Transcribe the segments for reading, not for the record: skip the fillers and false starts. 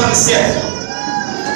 37.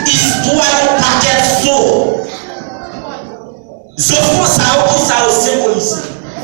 Histoire d'un paquet de sauts. Je pense à qui ça aussi symbolise.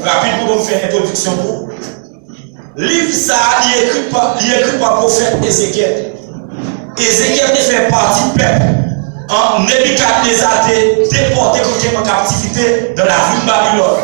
Rapide pour nous faire une introduction pour. Livre ça, il est écrit par le prophète Ézéchiel. Ézéchiel fait partie du peuple. En Nebuchadnezzar a déporté pour en captivité dans la ville de Babylone.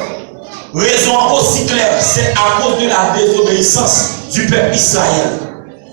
Raison aussi claire, c'est à cause de la désobéissance du peuple Israël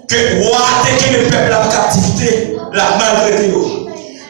que roi a le peuple en captivité, la maltraité.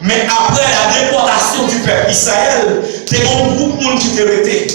Mais après la déportation du peuple Israël, il y a beaucoup de monde qui étaient restés.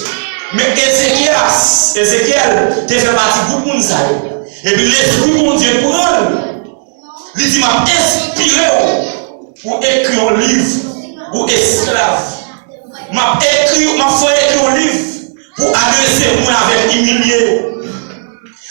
Mais Ézéchiel a fait partie de beaucoup de monde. Et puis l'esprit de mon Dieu prend, il dit m'a inspiré pour écrire un livre pour esclaves. M'a fait écrire un livre pour adresser moi avec humilié.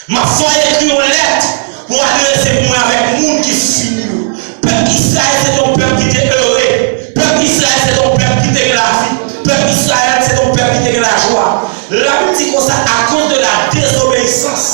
M'a fait écrire une lettre pour adresser moi avec monde qui finit. Peuple Israël, c'est ton peuple qui t'est heureux. Peuple Israël, c'est ton peuple qui t'est la vie. Peuple Israël, c'est ton peuple qui t'est la joie. La Bible dit comme ça, à cause de la désobéissance.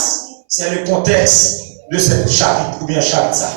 C'est le contexte de ce chapitre, ou bien chapitre ça.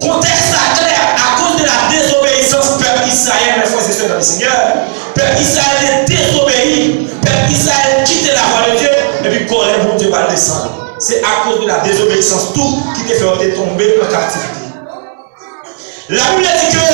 Contexte clair, à cause de la désobéissance, peuple Israël, mes frères et sœurs dans le Seigneur, peuple Israël est désobéi, peuple Israël quitte la voie de Dieu, et puis colère, mon Dieu va descendre. C'est à cause de la désobéissance, tout qui te fait tomber en captivité. La Bible dit que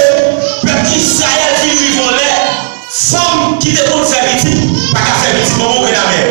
peuple Israël qui vit en l'air, femme qui te pour faire petit, pas qu'à faire petit, maman, oui, amen.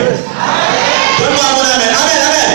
Donne-moi mon amen, amen, amen.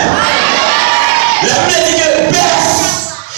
La Bible dit que père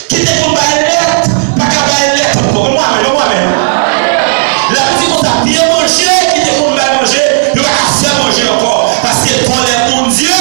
qui te pour faire lettre, pas qu'à faire lettre, donne-moi amen, donne-moi amen. La Bible dit qu'on a bien mangé, qui te pour faire manger, ne va pas faire manger encore, parce que ton lait, mon Dieu,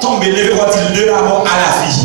tombe, levez-vous de la mort à la vie.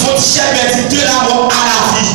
Faut chercher de la mort à la vie.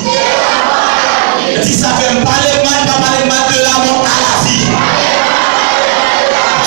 Si ça fait parler mal, pas parler mal de la mort à la vie.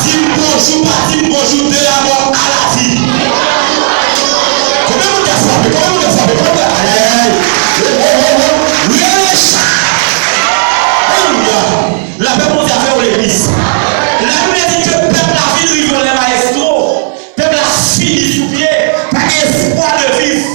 Dis bonjour, pas dis bonjour de la mort à la vie. Comment vous savez? Comment vous savez? Comment vous savez? La Bible nous a fait au l'église. La Bible dit que le peuple a fini de vivre les maestros. Le peuple a fini sous pied. Pas espoir de vivre.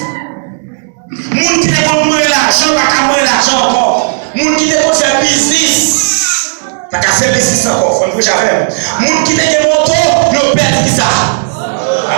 Moun qui ne peut mourir l'argent, pas qu'à mourir l'argent encore. Moun qui ne peut faire business, pas qu'à faire business encore. Faut que j'avais. Moun qui ne peut moto, yo perd qui ça.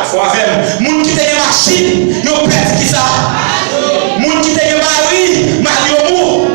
Faut avec. Moun qui ne peut machine, yo perd qui ça. Moun qui ne peut mari, mari mou.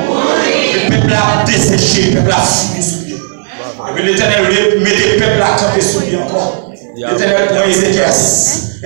Le peuple a desséché, le peuple a fini sous pied. Et puis l'Éternel met le peuple à camper sous pied encore. L'Éternel prend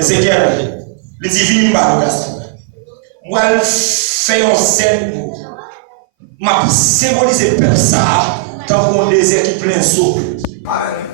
Ézéchiel, le divin bas garçon. Moi, je fais une scène pour je symboliser le peuple ça, tant qu'on désert qui plein saut.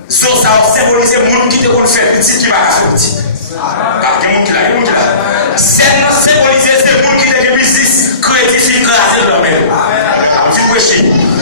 Ça symbolise le monde qui te fait petit qui va faire petit. Car il y a monde qui l'a. Scène symbolise le monde qui te fait business, crédit, grâce dans le même.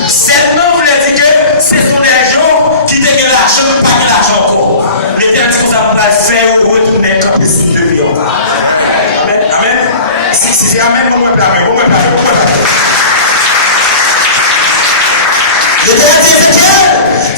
Scène voulait dire que ce sont des gens qui te gagnent l'argent, pas de l'argent encore. L'Éternel dit qu'on va faire retourner quand ils sont de vie encore. Amen. Si c'est amen, on me blâme. L'Éternel dit que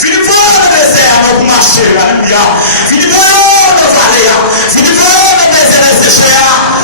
venez voir le désert pour marcher, alléluia. Venez voir le vallée, venez voir le désert séché,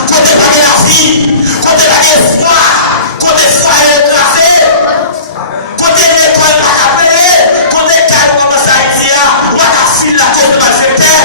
quand tu pas la vie, quand tu pas l'espoir, quand tu es écrasé, quand tu es l'école pas appelé, quand tu es calme comme ça, on va ta fille la tête de malfaiteur.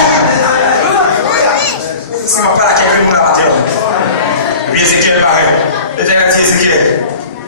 Ça va pas la quelqu'un de la terre. Ézéchiel pareil. L'Éternel dit Ézéchiel,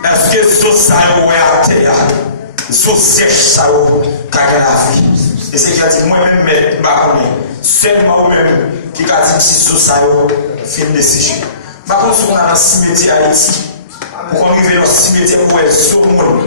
est-ce que ce ça est à terre? Ce sèche ça est à la vie. Ézéchiel dit moi-même, mais je ne connais seulement moi-même qui a dit si ce ça est film de sécher. Par contre, si on a un cimetière ici, pour qu'on arrive dans le cimetière pour être sur le monde.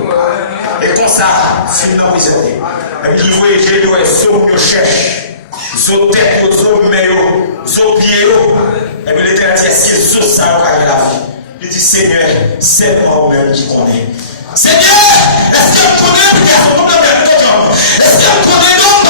Et comme ça, film dans le cimetière. Et puis, il voyait que sur le monde cherche. Zo tête, zo maillot, zo pied. Et puis l'Éternel dit, est-ce que ce ça va la vie? Il dit, Seigneur, c'est moi-même qui connais. Seigneur, est-ce que je connais le garçon? Est-ce que je connais l'homme?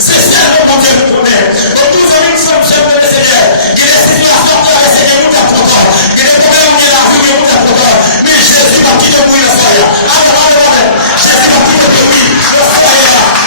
C'est ça mon Dieu me connaît. Et tous les femmes, chef de Seigneur, il y a des situations qui ont essayé de nous content. Il y a des problèmes qui ont essayé de nous content. Mais Jésus m'a quitté pour le soir. Amen. Jésus m'a quitté pour le soir.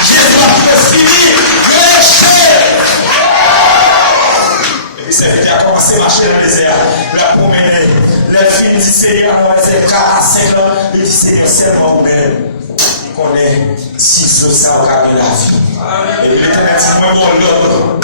Jésus m'a quitté fini. Et puis, c'est venu à commencer à marcher dans le désert, la promener, les fin dit Seigneur, c'est 4 à 5 ans, il dit Seigneur, seulement vous-même. Il connaît si ce ça va garder la vie. Et l'Éternel dit, moi, l'homme,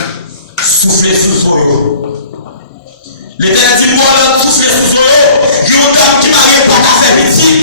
soufflez sous soyo. L'Éternel dit, moi, l'homme, soufflez sous soyo. Il y a une dame qui m'a pas qu'à faire petit.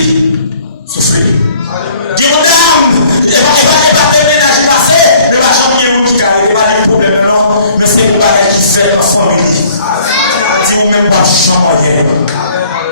Soufflez. Il y a une dame, il va pas de ménage passé, il va jamais vous qui a pas de problème, non, mais c'est une bagarre qui fait en famille. Si vous-même pas changer.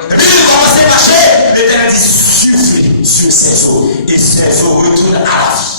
Et puis il commence à marcher, l'Éternel dit, soufflez sur ses eaux, et ses eaux retournent à la vie.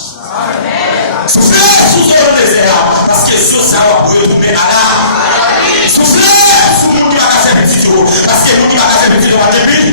Soufflez sous le désert, parce que ce ça va retourner à la vie. Soufflez sous le monde qui va faire petit tour, parce que le monde qui va faire petit tour à début.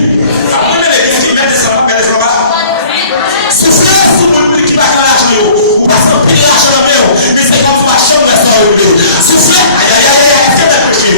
Soufflez sous le monde qui va faire l'argent, ou parce qu'on paye l'argent dans le mais c'est comme si ma chambre reste dans le bleu. Soufflez, aïe aïe aïe aïe, est-ce que t'as péché?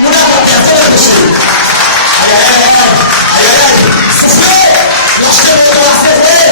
Nous n'avons pas fait péché. Aïe aïe aïe aïe, aïe aïe, soufflez, l'achetez le droit, c'est vrai,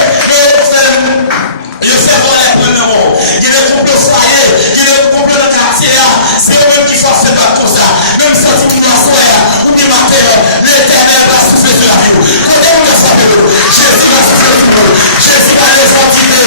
et fait voler le numéro. Il est complot foyer, il est complot dans le quartier, c'est eux-mêmes qui font cette tout ça. Même si tu dois soir, ou du matin, l'Éternel va souffler sur la vie. Connais-vous le fameux, Jésus va souffler sur nous, Jésus va les fortifier.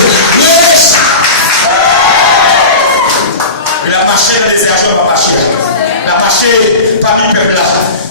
Mais la marché dans les érages, va marcher. La marché parmi le peuple là.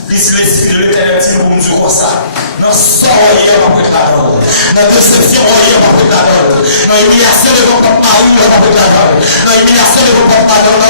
L'Éternel dit pour nous dire comme ça. Dans son royaume, on va prendre la donne. Dans la déception, on va prendre la donne. Dans l'humiliation de votre mari, on va prendre la donne. Dans l'humiliation de votre papa, on va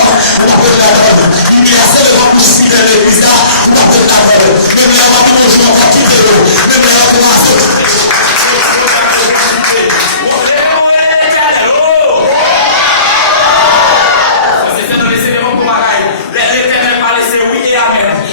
prendre la donne. L'humiliation de votre bouche fidèle de l'église, on va prendre la donne. Même là, on va toujours jouer, on va quitter l'eau. Même là, on va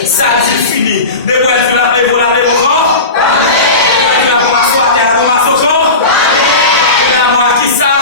ça c'est fini. Ne vous laissez la paix, vous l'avez encore. Amen. La commence à terre, la commence au corps. Amen. La mort qui ça.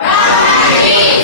Amen.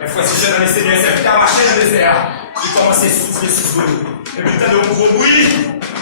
Mais frère, si je dans le Seigneur, c'est vite à marcher dans le désert. Il commence à souffler sous l'eau. Et puis t'as de gros bruit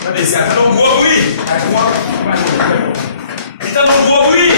dans le désert. T'as de gros bruit. Avec moi, il t'as de gros bruit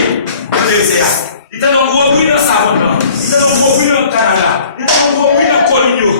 dans le désert. Il t'as de gros bruit dans Savon. Il t'as de gros bruit dans le Canada. Il t'as de gros bruit dans Coligno.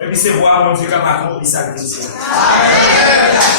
Et puis c'est voir mon Dieu qui m'a accompli sa mission.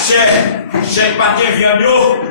Cher patin viande,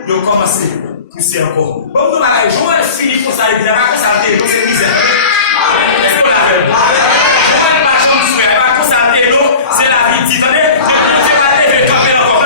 yo commencé à pousser encore. Bon, nous la joie fini pour ça, il n'y a pas que ça, c'est misère. Est-ce que vous l'avez? On va pas comme ça, pas comme ça, c'est la vie. Attendez, je ne sais pas lever camper encore.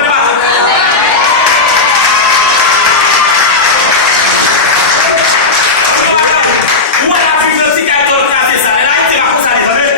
Où est la vie de ce qui a été organisé ça? Elle a été comme ça, attendez.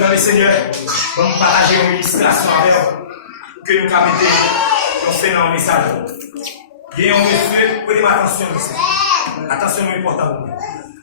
Dans les seigneurs, vamos partager une illustration avec vous que nous avons fait dans le message. Il y a un monsieur, prenez attention, monsieur. Attention, c'est important.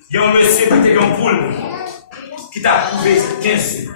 Il y a un monsieur qui était une poule qui t'a prouvé 15 œufs.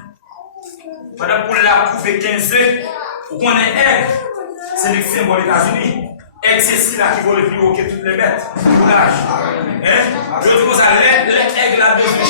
Pendant que la poule a prouvé 15 œufs, vous connaissez aigle, c'est le symbole des États-Unis. Aigle, c'est ce qui vole le plus haut que toutes les bêtes. Je dis que ça, l'aigle a besoin de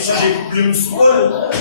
changer plume sol,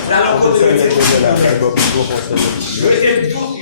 la langue côté.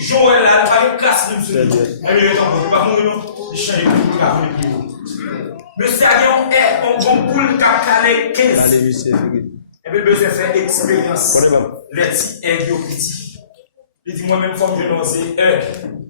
Joël là, il va casser plume sol. Il va mourir, il change plume, il va voler plus haut. Monsieur Aguillon est un bon poule qui a calé 15. Et puis, besoin de faire expérience. Le petit aigle au petit. Il dit moi-même, comme je n'osais,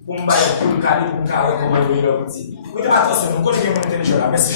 pour me battre pour le caler, pour me caler, comment il est petit. Vous dites attention, vous connaissez mon intelligence là, merci.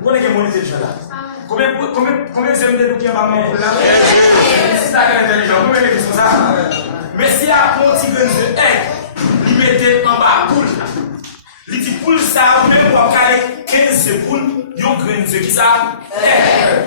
Vous connaissez mon intelligence là. Combien vous aimez de nous qui maman pour là? Si tu as intelligent, vous mettez sur ça. Mais si à un petit grain de aigle, il mettait en bas poule. Les petits poules, ça, même pour caler 15 poules, il y a un grain de qui ça?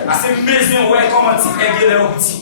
Parce que maison, ouais, comment tu aigle est petit.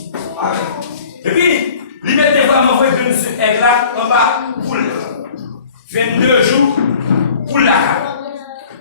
Et puis, il mettait vraiment un grain de aigle là en bas poule. 22 jours, poule là.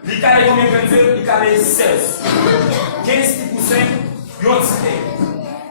Il calait combien de grains? Il calait 16. 15 pour 5, il y a un petit.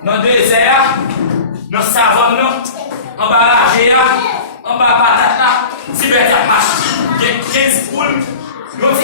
Dans le désert, dans la savane, en bas la géa, en bas la patate là, si bien ça marche. Il y a 15 poules, Donc,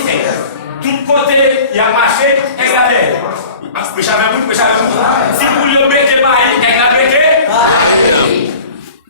tout côté, il y a marché, regardez. Prêchez avec vous. Si vous ne mettez pas, regardez.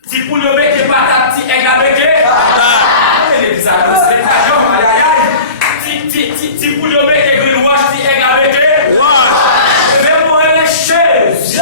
Si vous ne mettez pas ta petite, regardez. Si vous ne mettez pas le wash, regardez. Même pour les chaises.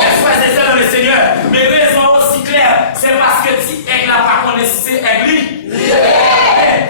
Les frères et sœurs dans le Seigneur. Mais raison aussi claire, c'est parce que si elle n'a pas connu si c'est église.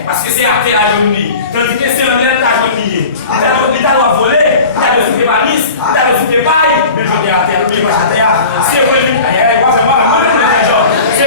Parce que c'est acté à l'uni. Tandis que c'est l'homme à l'uni. Il t'a volé, il t'a donné des valises, il t'a donné des pailles, mais je dis à terre, mais moi je dis à terre. C'est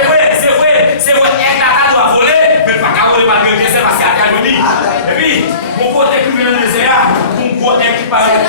vrai, c'est vrai, il a volé, mais pas qu'à voler malgré que c'est parce qu'il y a l'uni. Et puis, mon côté qui vient de l'Ézéa, mon côté qui parle,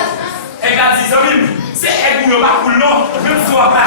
elle a dit, c'est elle qui ne va pas couler, même si on va pas.